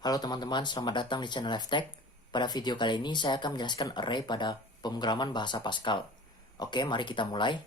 Halo teman-teman, selamat datang di channel LiveTech. Pada video kali ini saya akan menjelaskan array pada pemrograman bahasa Pascal. Oke, mari kita mulai.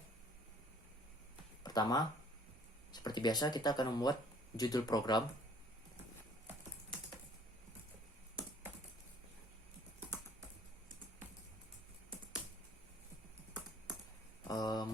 Pertama, seperti biasa kita akan membuat judul program.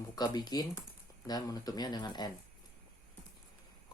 Buka bikin dan menutupnya dengan n.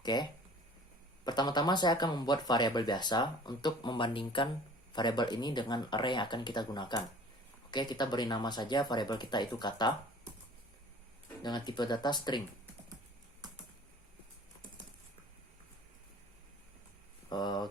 Oke. Pertama-tama saya akan membuat variabel biasa untuk membandingkan variabel ini dengan array yang akan kita gunakan. Oke, kita beri nama saja variabel kita itu kata dengan tipe data string.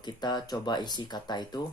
Kita coba isi kata itu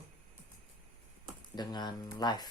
dengan live.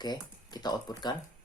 Oke, kita outputkan.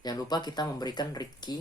Jangan lupa kita memberikan read key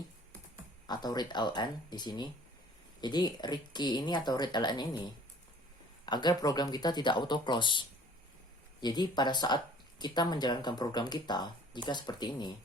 atau readln di sini. Jadi read key ini atau readln ini agar program kita tidak auto close. Jadi pada saat kita menjalankan program kita, jika seperti ini,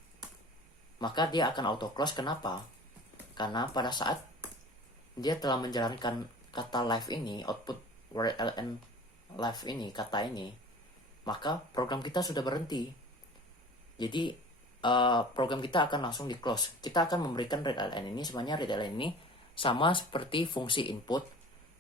maka dia akan auto close. Kenapa? Karena pada saat dia telah menjalankan kata live ini, output readln live ini, kata ini, maka program kita sudah berhenti. Jadi program kita akan langsung di close. Kita akan memberikan readln ini. Sebenarnya readln ini sama seperti fungsi input.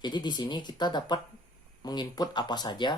Jadi di sini kita dapat menginput apa saja.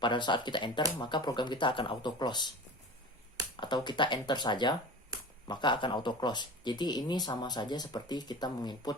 Pada saat kita enter, maka program kita akan auto close. Atau kita enter saja, maka akan auto close. Jadi ini sama saja seperti kita menginput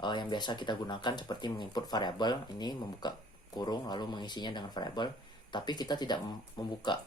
yang biasa kita gunakan, seperti menginput variabel ini, membuka kurung lalu mengisinya dengan variabel. Tapi kita tidak membuka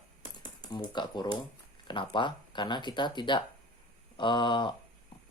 kurung. Kenapa? Karena kita tidak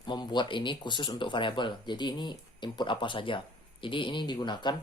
membuat ini khusus untuk variabel. Jadi ini input apa saja. Jadi ini digunakan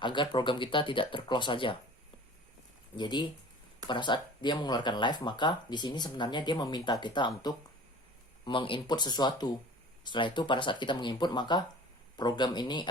agar program kita tidak terclose saja. Jadi pada saat dia mengeluarkan live, maka di sini sebenarnya dia meminta kita untuk menginput sesuatu. Setelah itu pada saat kita menginput, maka program ini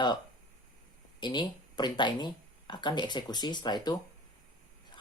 perintah ini akan dieksekusi. Setelah itu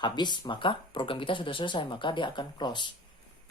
habis, maka program kita sudah selesai, maka dia akan close.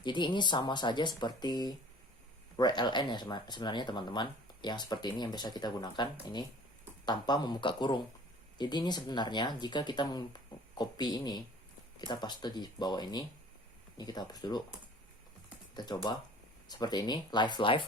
Jadi ini sama saja seperti readln ya sebenarnya teman-teman, yang seperti ini yang biasa kita gunakan ini tanpa membuka kurung. Jadi ini sebenarnya jika kita copy ini, kita paste di bawah ini kita hapus dulu. Kita coba seperti ini, live.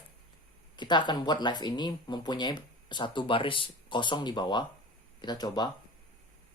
Kita akan buat live ini mempunyai satu baris kosong di bawah. Kita coba.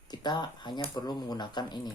Kita hanya perlu menggunakan ini.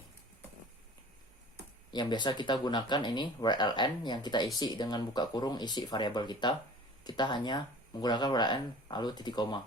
Yang biasa kita gunakan ini readln yang kita isi dengan buka kurung, isi variabel kita. Kita hanya menggunakan readln lalu titik koma.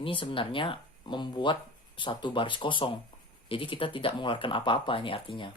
Ini sebenarnya membuat satu baris kosong. Jadi kita tidak mengeluarkan apa-apa, ini artinya.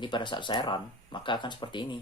Jadi pada saat saya run, maka akan seperti ini.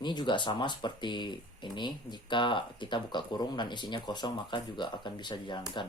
Ini juga sama seperti ini. Jika kita buka kurung dan isinya kosong, maka juga akan bisa dijalankan.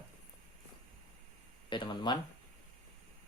Oke teman-teman.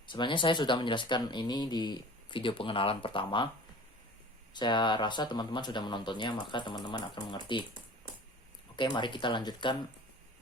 Sebenarnya saya sudah menjelaskan ini di video pengenalan pertama. Saya rasa teman-teman sudah menontonnya, maka teman-teman akan mengerti. Oke, mari kita lanjutkan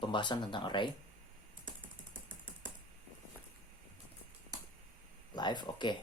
pembahasan tentang array. Live, oke.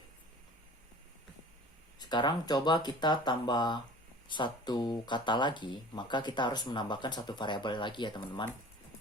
Sekarang coba kita tambah satu kata lagi, maka kita harus menambahkan satu variabel lagi ya teman-teman.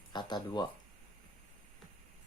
Kata 2.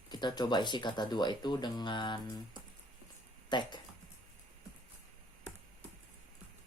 Kita coba isi kata 2 itu dengan tag.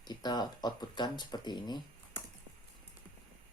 Kita outputkan seperti ini.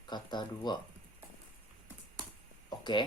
Kata 2. Oke.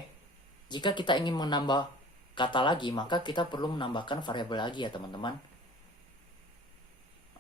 Jika kita ingin menambah kata lagi, maka kita perlu menambahkan variabel lagi ya teman-teman.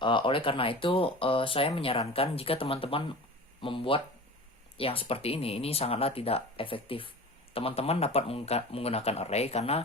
Oleh karena itu, saya menyarankan jika teman-teman membuat yang seperti ini sangatlah tidak efektif. Teman-teman dapat menggunakan array karena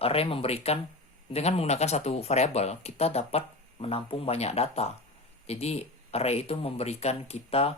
array memberikan, dengan menggunakan satu variabel kita dapat menampung banyak data. Jadi array itu memberikan kita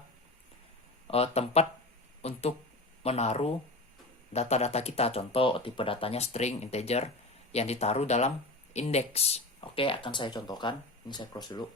tempat untuk menaruh data-data kita. Contoh tipe datanya string, integer yang ditaruh dalam index. Oke, akan saya contohkan. Ini saya close dulu.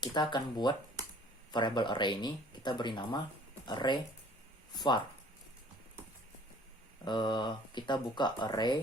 Kita akan buat variabel array ini, kita beri nama array var. Kita buka array,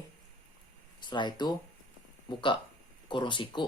setelah itu buka kurung siku,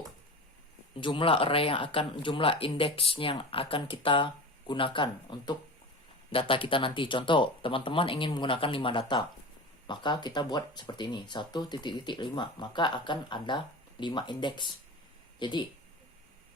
jumlah indeks yang akan kita gunakan untuk data kita nanti. Contoh, teman-teman ingin menggunakan 5 data, maka kita buat seperti ini, 1.5, maka akan ada 5 indeks. Jadi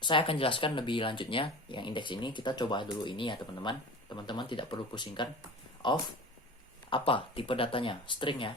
saya akan jelaskan lebih lanjutnya yang indeks ini. Kita coba dulu ini ya teman-teman. Teman-teman tidak perlu pusingkan. Of apa tipe datanya, string ya.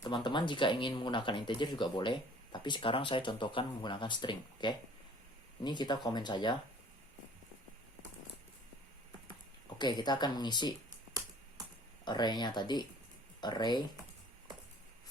Teman-teman jika ingin menggunakan integer juga boleh, tapi sekarang saya contohkan menggunakan string. Oke, ini kita komen saja. Oke, kita akan mengisi array-nya tadi, array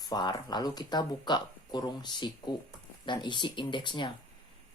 var, lalu kita buka kurung siku dan isi indeksnya.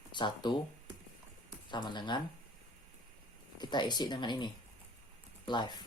1 sama dengan, kita isi dengan ini, live.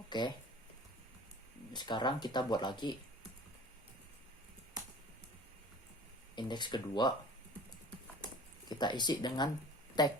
Oke, sekarang kita buat lagi indeks kedua, kita isi dengan tag.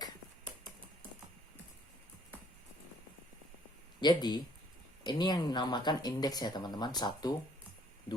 Jadi ini yang dinamakan indeks ya teman-teman, 1, 2.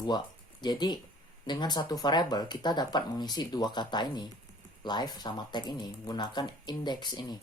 Jadi dengan satu variabel kita dapat mengisi dua kata ini, live sama tag ini, menggunakan indeks ini.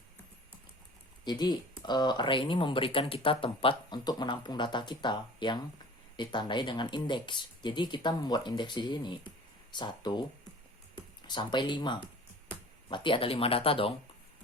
Jadi array ini memberikan kita tempat untuk menampung data kita yang ditandai dengan indeks. Jadi kita membuat indeks di sini 1 sampai 5. Berarti ada 5 data dong.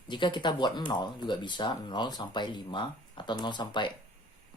Jika kita buat 0 juga bisa, 0 sampai 5 atau 0 sampai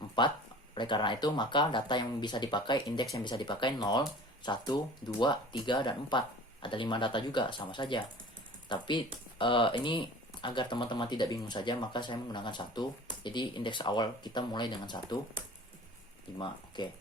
4. Oleh karena itu maka data yang bisa dipakai, indeks yang bisa dipakai 0, 1, 2, 3, dan 4. Ada 5 data juga, sama saja. Tapi ini agar teman-teman tidak bingung saja, maka saya menggunakan 1. Jadi indeks awal kita mulai dengan 1, 5. Oke.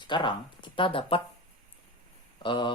Sekarang kita dapat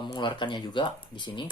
mengeluarkannya juga di sini.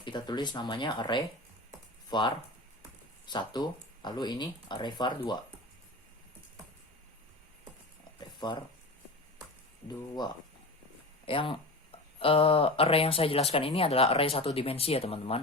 Kita tulis namanya array var 1, lalu ini array var 2. Array var 2. Yang array yang saya jelaskan ini adalah array 1 dimensi ya teman-teman.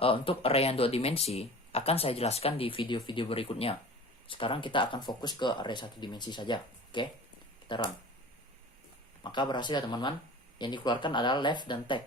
Untuk array yang 2 dimensi akan saya jelaskan di video-video berikutnya. Sekarang kita akan fokus ke array 1 dimensi saja. Oke, kita run. Maka berhasil ya teman-teman. Yang dikeluarkan adalah left dan tag.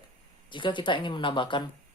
Jika kita ingin menambahkan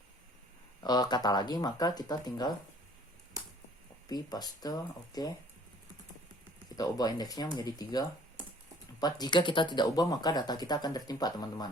kata lagi, maka kita tinggal copy paste. Oke, kita ubah indeksnya menjadi 3, 4. Jika kita tidak ubah maka data kita akan tertimpa teman-teman.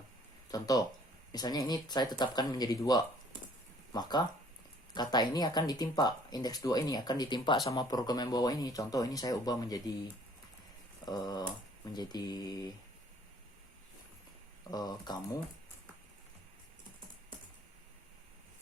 Contoh, misalnya ini saya tetapkan menjadi 2, maka kata ini akan ditimpa, indeks 2 ini akan ditimpa sama program yang bawah ini. Contoh, ini saya ubah menjadi kamu.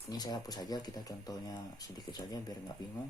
Ini saya hapus saja, kita contohnya sedikit saja biar nggak bingung.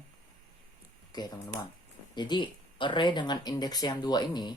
Oke teman-teman, jadi array dengan indeks yang 2 ini,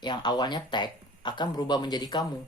yang awalnya tag, akan berubah menjadi kamu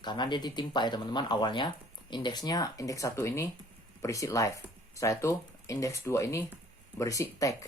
karena dia ditimpa ya teman-teman. Awalnya indeksnya, indeks 1 ini berisi live, setelah itu indeks 2 ini berisi tag,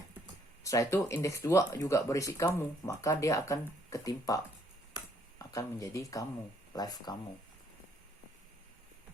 setelah itu indeks 2 juga berisi kamu, maka dia akan ketimpa, akan menjadi kamu, live kamu.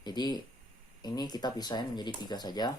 Jadi ini kita pisahin menjadi 3 saja,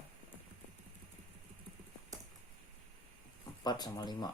4 sama 5,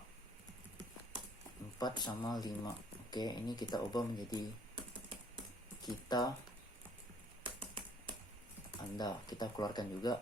4 sama 5. Oke, ini kita ubah menjadi kita, Anda. Kita keluarkan juga.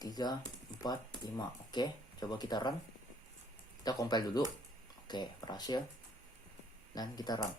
Tiga, 4, 5. Oke, coba kita run. Kita compile dulu. Oke, berhasil. Dan kita run.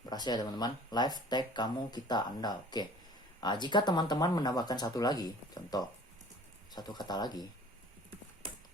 Berhasil ya teman-teman. Live tag kamu, kita, Anda. Oke. Nah, jika teman-teman menambahkan satu lagi, contoh satu kata lagi,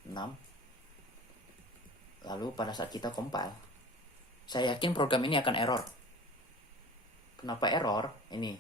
6, lalu pada saat kita compile, saya yakin program ini akan error. Kenapa error? Ini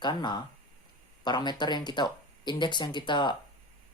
karena parameter yang kita, indeks yang kita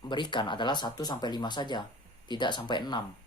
berikan adalah 1 sampai 5 saja, tidak sampai 6.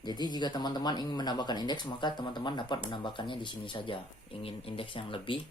Jadi jika teman-teman ingin menambahkan indeks, maka teman-teman dapat menambahkannya di sini saja. Ingin indeks yang lebih,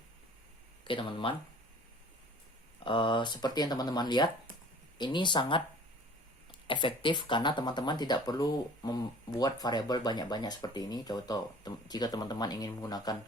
oke teman-teman. Seperti yang teman-teman lihat, ini sangat efektif karena teman-teman tidak perlu membuat variabel banyak-banyak seperti ini. Contoh, jika teman-teman ingin menggunakan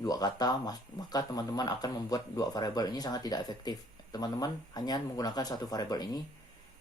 dua kata, maka teman-teman akan membuat dua variabel. Ini sangat tidak efektif. Teman-teman hanya menggunakan satu variabel ini,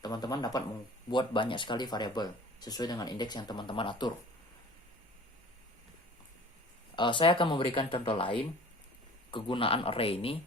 teman-teman dapat membuat banyak sekali variabel sesuai dengan indeks yang teman-teman atur. Saya akan memberikan contoh lain kegunaan array ini.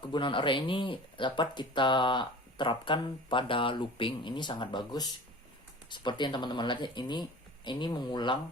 Kegunaan array ini dapat kita terapkan pada looping. Ini sangat bagus. Seperti yang teman-teman lihat ini mengulang.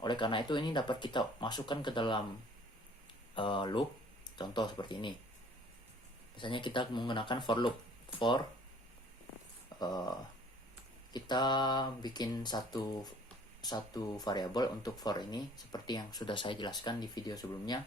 Oleh karena itu ini dapat kita masukkan ke dalam loop. Contoh seperti ini. Misalnya kita menggunakan for loop. Kita bikin satu variabel untuk for ini seperti yang sudah saya jelaskan di video sebelumnya.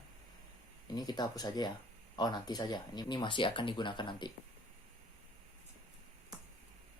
Ini kita hapus saja ya. Nanti saja. Ini masih akan digunakan nanti.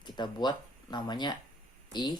Kita buat namanya i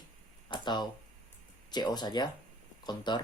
atau co saja, counter.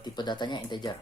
Tipe datanya integer.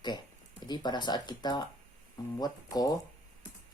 Oke, jadi pada saat kita membuat co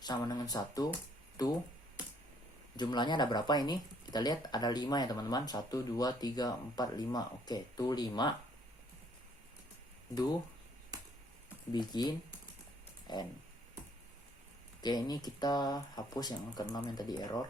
sama dengan 1, to, jumlahnya ada berapa ini? Kita lihat ada 5 ya teman-teman. 1, 2, 3, 4, 5. Oke, to 5. Do, begin, end. Oke, ini kita hapus yang ke-6 yang tadi error.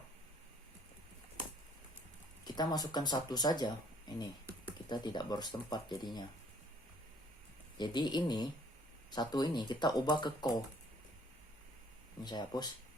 Kita masukkan 1 saja. Ini, kita tidak boros tempat jadinya. Jadi ini, 1 ini kita ubah ke co. Ini saya hapus.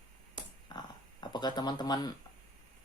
Apakah teman-teman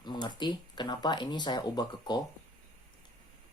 mengerti kenapa ini saya ubah ke co?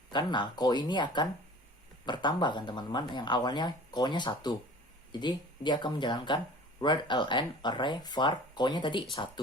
Karena co ini akan bertambah kan teman-teman. Yang awalnya co-nya 1. Jadi dia akan menjalankan where ln array var, co-nya tadi 1.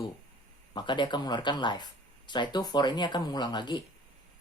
Maka dia akan mengeluarkan live. Setelah itu for ini akan mengulang lagi.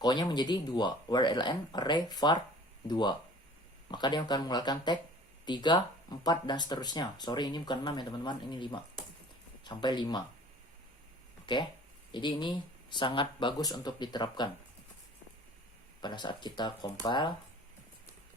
Co-nya menjadi 2. Where ln array var 2. Maka dia akan mengeluarkan tag 3, 4 dan seterusnya. Sorry, ini bukan 6 ya teman-teman, ini 5. Sampai 5. Oke. Jadi ini sangat bagus untuk diterapkan. Pada saat kita compile,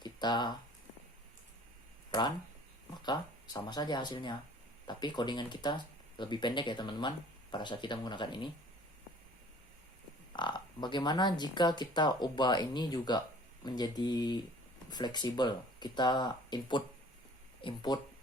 kita run, maka sama saja hasilnya. Tapi codingan kita lebih pendek ya teman-teman pada saat kita menggunakan ini. Bagaimana jika kita ubah ini juga menjadi fleksibel? Kita input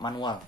manual.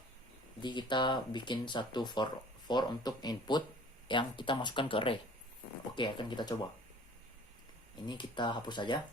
Jadi kita bikin satu for untuk input yang kita masukkan ke array. Oke, akan kita coba. Ini kita hapus saja.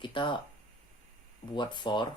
Kita buat for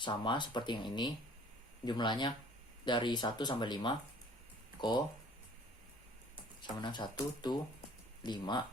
sama seperti yang ini. Jumlahnya dari 1 sampai 5. Co sama dengan 1 to 5.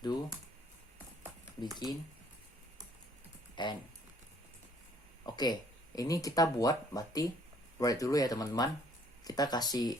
Do, begin, end. Oke, ini kita buat berarti write dulu ya teman-teman. Kita kasih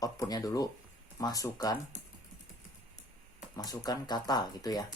outputnya dulu. Masukkan kata gitu ya.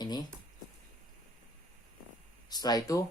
Ini. Setelah itu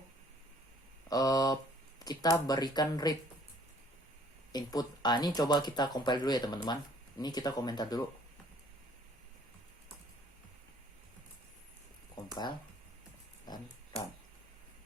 kita berikan read input. Ini coba kita compile dulu ya teman-teman. Ini kita komentar dulu. Compile dan run.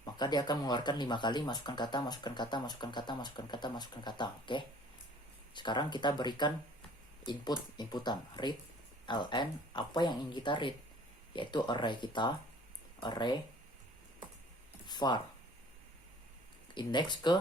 Maka dia akan mengeluarkan 5 kali masukkan kata. Oke. Sekarang kita berikan inputan read ln apa yang ingin kita read, yaitu array kita, array var indeks ke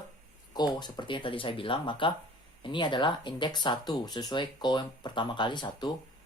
co seperti yang tadi saya bilang. Maka ini adalah indeks 1 sesuai co yang pertama kali 1.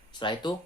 Setelah itu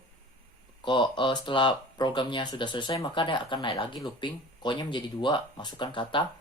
setelah programnya sudah selesai, maka dia akan naik lagi looping, co-nya menjadi 2, masukkan kata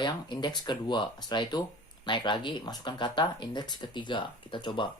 yang indeks kedua. Setelah itu naik lagi, masukkan kata indeks ketiga. Kita coba.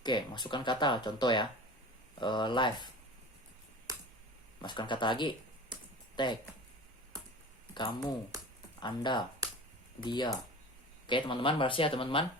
Oke, masukkan kata, contoh ya, live. Masukkan kata lagi, tag, kamu, anda, dia. Oke teman-teman, berhasil ya teman-teman.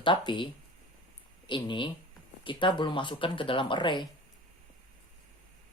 Tetapi ini kita belum masukkan ke dalam array.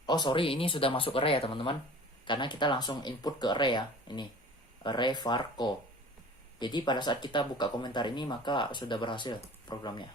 Sorry, ini sudah masuk array ya teman-teman, karena kita langsung input ke array ya. Ini array var co. Jadi pada saat kita buka komentar ini, maka sudah berhasil programnya.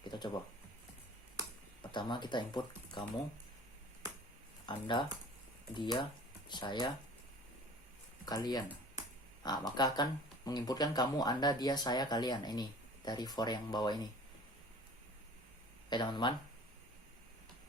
Kita coba. Pertama kita input kamu, anda, dia, saya, kalian. Maka akan menginputkan kamu, anda, dia, saya, kalian. Ini dari for yang bawah ini. Oke teman-teman,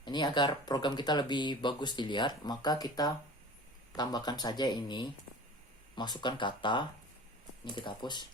ini agar program kita lebih bagus dilihat, maka kita tambahkan saja ini, masukkan kata, ini kita hapus,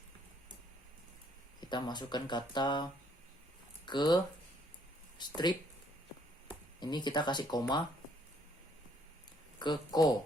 kita masukkan kata ke strip, ini kita kasih koma ke ko.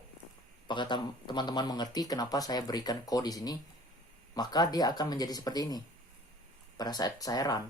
Apakah teman-teman mengerti kenapa saya berikan ko di sini? Maka dia akan menjadi seperti ini pada saat saya run.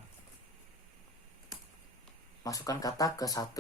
Masukkan kata ke 1.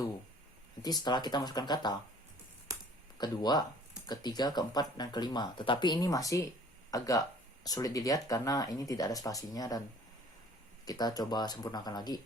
Nanti setelah kita masukkan kata kedua, ketiga, keempat, dan kelima. Tetapi ini masih agak sulit dilihat karena ini tidak ada spasinya, dan kita coba sempurnakan lagi.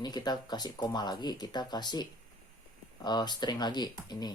Ini kita kasih koma lagi, kita kasih string lagi. Ini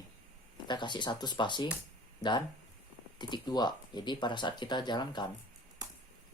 kita kasih 1 spasi dan titik 2. Jadi pada saat kita jalankan,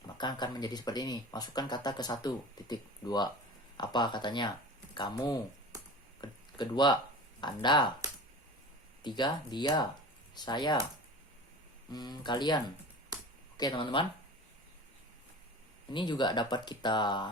maka akan menjadi seperti ini. Masukkan kata ke 1, titik 2. Apa katanya? Kamu. Kedua, anda. 3, dia, saya, kalian. Oke teman-teman, ini juga dapat kita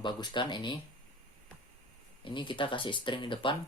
baguskan. Ini kita kasih string di depan,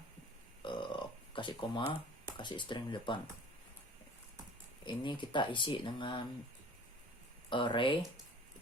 kasih koma, kasih string di depan. Ini kita isi dengan array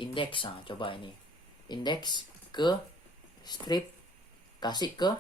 index. Nah, coba ini index ke strip, kasih ke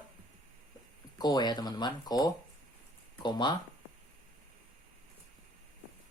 ko ya teman-teman, ko, koma.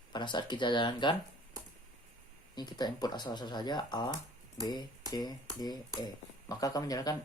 Pada saat kita jalankan, ini kita input asal-asal saja A, B, C, D, E. Maka akan menjalankan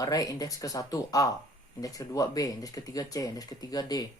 array indeks ke-1 A, indeks ke-2 B, indeks ke-3 C, indeks ke-3 D,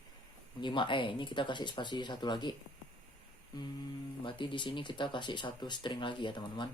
5 E. Ini kita kasih spasi 1 lagi. Berarti di sini kita kasih 1 string lagi ya teman-teman,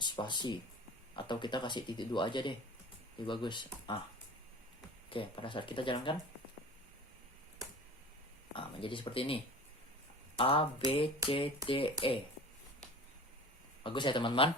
spasi, atau kita kasih titik 2 aja deh, lebih bagus. Oke, pada saat kita jalankan, menjadi seperti ini. A, B, C, D, E. Bagus ya teman-teman.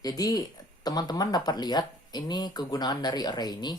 Jadi teman-teman dapat lihat ini kegunaan dari array ini.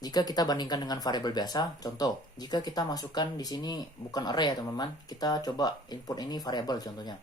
Jika kita bandingkan dengan variabel biasa, contoh, jika kita masukkan di sini bukan array ya teman-teman, kita coba input ini variabel contohnya.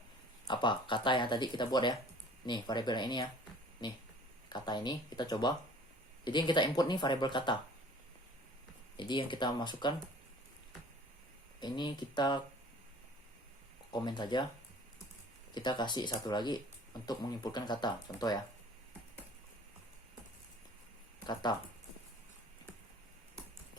Apa? Kata yang tadi kita buat ya. Nih, variabel yang ini ya. Nih, kata ini kita coba. Jadi yang kita input nih variabel kata. Jadi yang kita masukkan ini kita komen saja. Kita kasih 1 lagi untuk menginputkan kata. Contoh ya. Kata.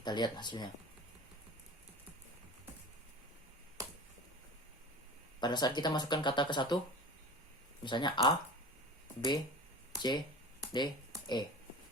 Kita lihat hasilnya. Pada saat kita masukkan kata ke 1, misalnya A, B, C, D, E.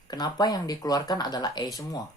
Kenapa yang dikeluarkan adalah E semua?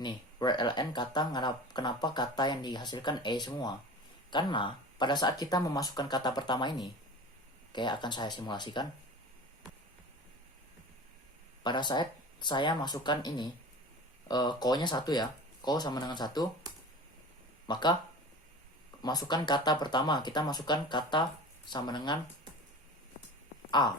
Nih, wordln kata, kenapa kata yang dihasilkan E semua? Karena pada saat kita memasukkan kata pertama ini, kayak akan saya simulasikan. Pada saat saya masukkan ini, ko-nya 1 ya, ko sama dengan 1, maka masukkan kata pertama, kita masukkan kata sama dengan A.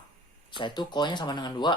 Setelah itu ko-nya sama dengan 2,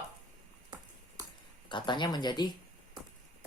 katanya menjadi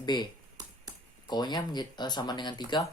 B. Ko-nya sama dengan 3,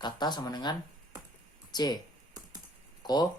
kata sama dengan C. Ko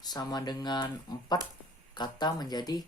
sama dengan 4, kata menjadi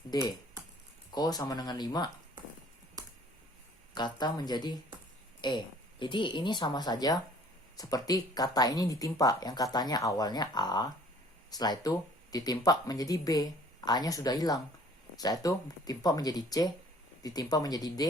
D. Ko sama dengan 5, kata menjadi E. Jadi ini sama saja seperti kata ini ditimpa, yang katanya awalnya A, setelah itu ditimpa menjadi B, A-nya sudah hilang. Setelah itu ditimpa menjadi C, ditimpa menjadi D,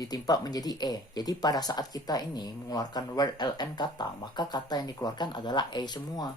ditimpa menjadi E. Jadi pada saat kita ini mengeluarkan wordln kata, maka kata yang dikeluarkan adalah E semua.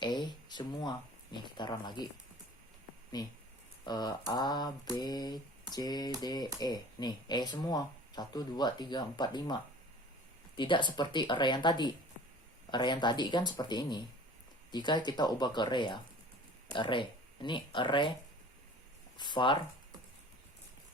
E semua. Nih kita run lagi. Nih A, B, C, D, E. Nih E semua. 1, 2, 3, 4, 5. Tidak seperti array yang tadi. Array yang tadi kan seperti ini. Jika kita ubah ke array ya. Array. Ini array var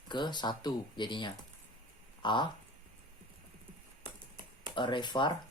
ke 1 jadinya. A. Array var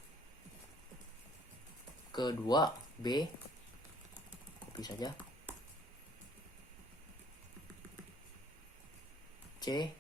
ke 2. B. Copy saja. C.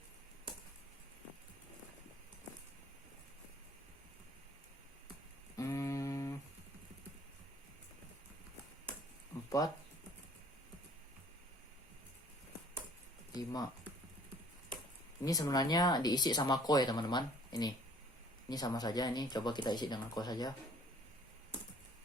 5. Ini sebenarnya diisi sama ko ya teman-teman. Ini sama saja. Ini coba kita isi dengan ko saja.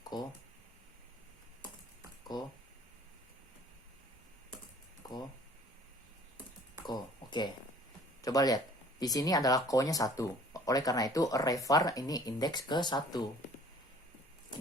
Ko. Oke. Coba lihat. Di sini adalah ko-nya 1. Oleh karena itu array var ini indeks ke 1.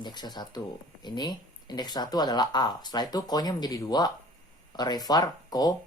Indeks ke 1. Ini indeks 1 adalah A. Setelah itu ko-nya menjadi 2. Array var ko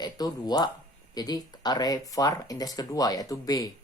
yaitu 2. Jadi array var indeks kedua yaitu B.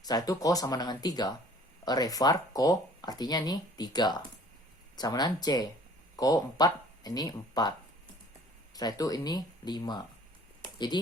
Setelah itu ko sama dengan 3. Array var ko artinya ini 3. Sama dengan C. Ko 4 ini 4. Setelah itu ini 5. Jadi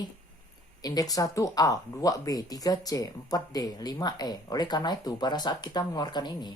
indeks 1A, 2B, 3C, 4D, 5E. Oleh karena itu, pada saat kita mengeluarkan ini,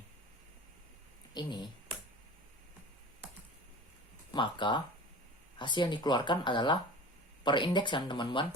maka hasil yang dikeluarkan adalah per indeks kan teman-teman.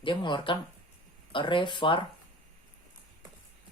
Dia mengeluarkan array var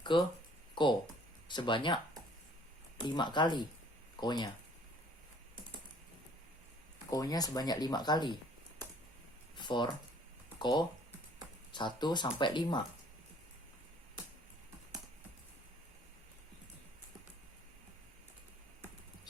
ke ko sebanyak 5 kali ko-nya. Ko-nya sebanyak 5 kali. For ko 1 sampai 5.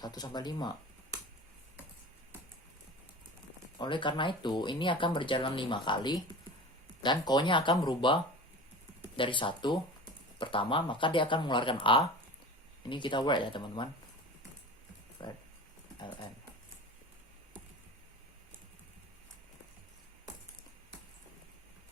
1 sampai 5. Oleh karena itu, ini akan berjalan 5 kali dan ko-nya akan berubah dari 1 pertama, maka dia akan mengeluarkan A. Ini kita write ya teman-teman. Write ln.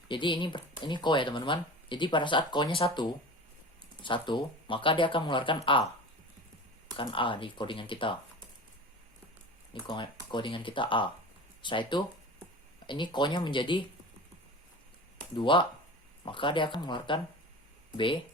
Jadi ini ko ya teman-teman. Jadi pada saat ko-nya 1, maka dia akan mengeluarkan A. Kan A di codingan kita. Ini codingan kita A. Setelah itu ini ko-nya menjadi 2, maka dia akan mengeluarkan B,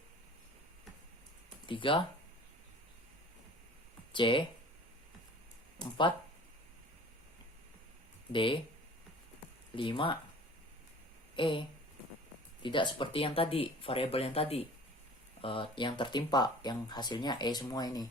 3, C, 4, D, 5, E. Tidak seperti yang tadi, variabel yang tadi, yang tertimpa, yang hasilnya E semua ini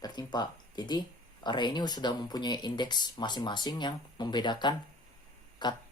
tertimpa. Jadi array ini sudah mempunyai indeks masing-masing yang membedakan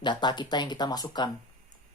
data kita yang kita masukkan.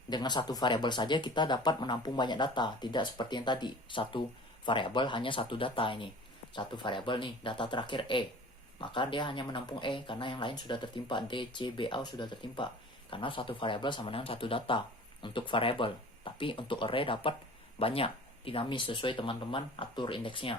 Dengan satu variabel saja kita dapat menampung banyak data, tidak seperti yang tadi, satu variabel hanya satu data. Ini satu variabel nih, data terakhir E, maka dia hanya menampung E karena yang lain sudah tertimpa. D, C, B, A sudah tertimpa karena satu variabel sama dengan satu data untuk variabel. Tapi untuk array dapat banyak, dinamis sesuai teman-teman atur indeksnya.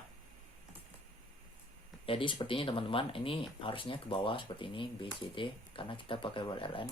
Jadi seperti ini teman-teman. Ini harusnya ke bawah seperti ini, B, C, D, karena kita pakai ln.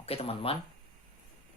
Oke teman-teman,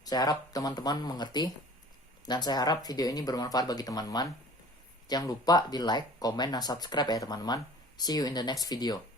saya harap teman-teman mengerti, dan saya harap video ini bermanfaat bagi teman-teman. Jangan lupa di like, komen, dan subscribe ya teman-teman. See you in the next video.